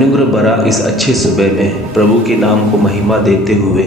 अनुग्रह भरा इस अच्छे सुबह में प्रभु के नाम को महिमा देते हुए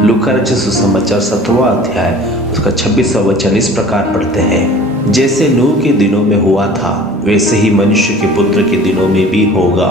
लूका रचित सुसमाचार 7वां अध्याय उसका 26वां वचन इस प्रकार पढ़ते हैं। जैसे नूह के दिनों में हुआ था वैसे ही मनुष्य के पुत्र के दिनों में भी होगा।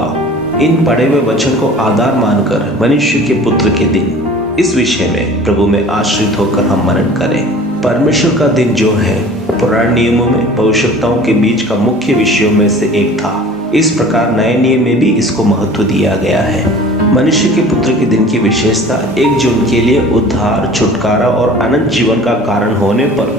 इन पढ़े हुए वचन को आधार मानकर मनुष्य के पुत्र के दिन इस विषय में प्रभु में आश्रित होकर हम मनन करें। परमेश्वर का दिन जो है पुराने नियमों में भविष्यवक्ताओं के बीच का मुख्य विषयों में से एक था। इस प्रकार नए नियम में भी इसको महत्व दिया गया है। मनुष्य के पुत्र के दिन की विशेषता एक जो उनके लिए उद्धार, छुटकारा और अनंत जीवन का कारण होने पर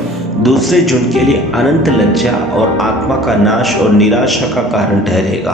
दूसरे जो उनके लिए अनंत लज्जा और आत्मा का नाश और निराशा का कारण ठहरेगा।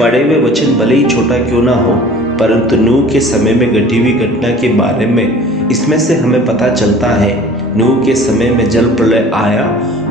पढ़े हुए वचन भले ही छोटा क्यों ना हो, परंतु नूह के समय में घटी हुई घटना के बारे में इसमें से हमें पता चलता है। नूह के समय में जल प्रलय आया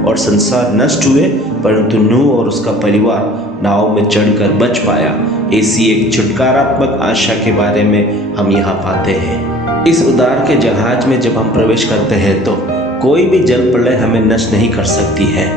और संसार नष्ट हुए, परंतु नूह और उसका परिवार नाव में चढ़कर बच पाया। ऐसी एक छुटकारात्मक आशा के बारे में हम यहाँ पाते हैं। इस उद्धार के जहाज में जब हम प्रवेश करते हैं तो कोई भी जल प्रलय हमें नष्ट नहीं कर सकती है,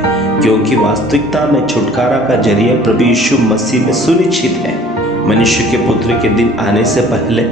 क्योंकि वास्तविकता में छुटकारा का जरिया प्रभु यीशु मसीह में सुनिश्चित है। मनुष्य के पुत्र के दिन आने से पहले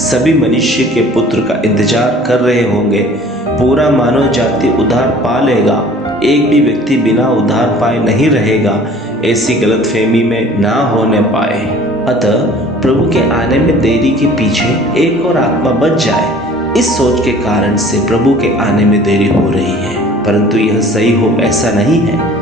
सभी मनुष्य के पुत्र का इंतजार कर रहे होंगे। पूरा मानव जाति उद्धार पा लेगा, एक भी व्यक्ति बिना उद्धार पाए नहीं रहेगा, ऐसी गलतफहमी में ना होने पाए। अतः प्रभु के आने में देरी के पीछे एक और आत्मा बच जाए, इस सोच के कारण से प्रभु के आने में देरी हो रही है। परंतु यह सही हो ऐसा नहीं है।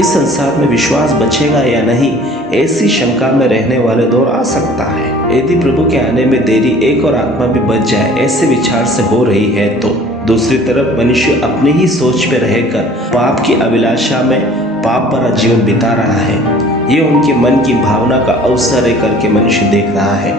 इस संसार में विश्वास बचेगा या नहीं, ऐसी शंका में रहने वाले दौर आ सकता है। यदि प्रभु के आने में देरी एक और आत्मा भी बच जाए, ऐसे विचार से हो रही है तो दूसरी तरफ मनुष्य अपनी ही सोच में रहकर पाप की अभिलाषा में पाप भरा जीवन बिता रहा है। ये उनके मन की भावना का अवसर करके मनुष्य देख रहा है।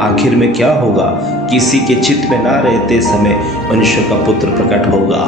आखिर में क्या होगा? किसी के चित्त में ना रहते समय मनुष्य का पुत्र प्रकट होगा।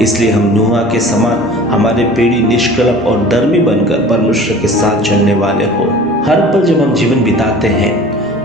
इसलिए हम नूह के समान हमारे पीढ़ी निष्कलंक और धर्मी बनकर परमेश्वर के साथ चलने वाले हो। हर पल जब हम जीवन बिताते हैं,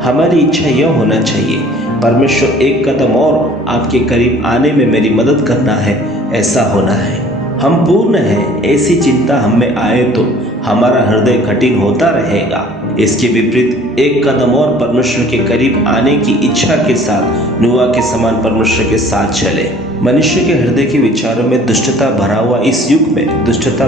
हमारी इच्छा यह होना चाहिए, परमेश्वर एक कदम और आपके करीब आने में मेरी मदद करना है, ऐसा होना है। हम पूर्ण हैं, ऐसी चिंता हम में आए तो हमारा हृदय कठिन होता रहेगा। इसके विपरीत एक कदम और परमेश्वर के करीब आने की इच्छा के साथ नूह के समान परमेश्वर के साथ चले। मनुष्य के हृदय के विचारों में दुष्टता भरा हुआ इस युग में दुष्टता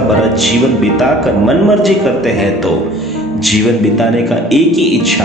भरा जीवन बिताकर मनमर्जी करते हैं तो जीवन बिताने का एक ही इच्छा,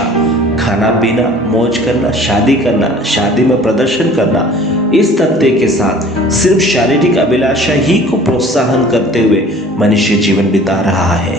खाना पीना, मौज करना, शादी करना, शादी में प्रदर्शन करना, इस तथ्य के साथ सिर्फ शारीरिक अभिलाषा ही को प्रोत्साहन करते हुए मनुष्य जीवन बिता रहा है।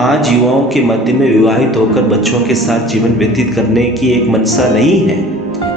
आज युवाओं के मध्य में विवाहित होकर बच्चों के साथ जीवन व्यतीत करने की एक मनसा नहीं है।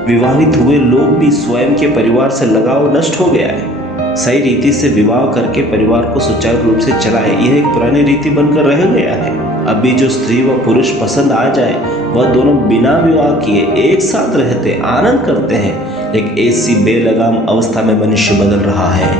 विवाहित हुए लोग भी स्वयं के परिवार से लगाव नष्ट हो गया है। सही रीति से विवाह करके परिवार को सुचारू रूप से चलाए, यह एक पुरानी रीति बनकर रह गया है। अभी जो स्त्री व पुरुष पसंद आ जाए वह दोनों बिना विवाह किए एक साथ रहते आनंद करते हैं, लेकिन ऐसी बेलगाम अवस्था में मनुष्य बदल रहा है।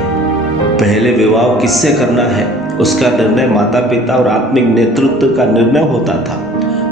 पहले विवाह किससे करना है उसका निर्णय माता पिता और आत्मिक नेतृत्व का निर्णय होता था,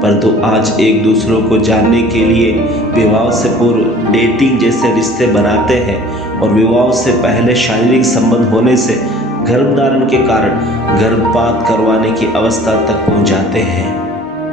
परंतु आज एक दूसरों को जानने के लिए विवाह से पूर्व डेटिंग जैसे रिश्ते बनाते हैं और विवाह से पहले शारीरिक संबंध होने से गर्भधारण के कारण गर्भपात करवाने की अवस्था तक पहुंच जाते हैं।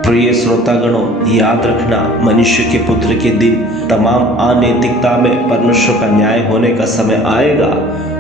प्रिय श्रोतागणों, याद रखना, मनुष्य के पुत्र के दिन तमाम अनैतिकता में परमेश्वर का न्याय होने का समय आएगा।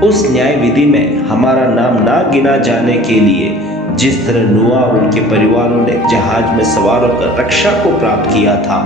उस न्याय विधि में हमारा नाम ना गिना जाने के लिए जिस तरह नूह और उनके परिवारों ने जहाज में सवार होकर रक्षा को प्राप्त किया था,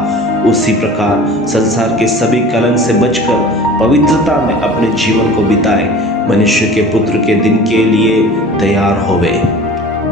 उसी प्रकार संसार के सभी कलंक से बचकर पवित्रता में अपने जीवन को बिताए मनुष्य के पुत्र के दिन के लिए तैयार होवे।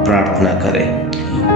प्रार्थना करें।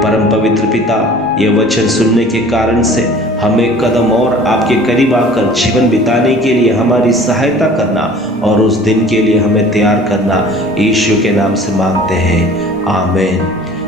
परम पवित्र पिता, यह वचन सुनने के कारण से हमें कदम और आपके करीब आकर जीवन बिताने के लिए हमारी सहायता करना और उस दिन के लिए हमें तैयार करना, यीशु के नाम से मांगते हैं। आमीन।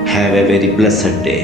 Have a very blessed day.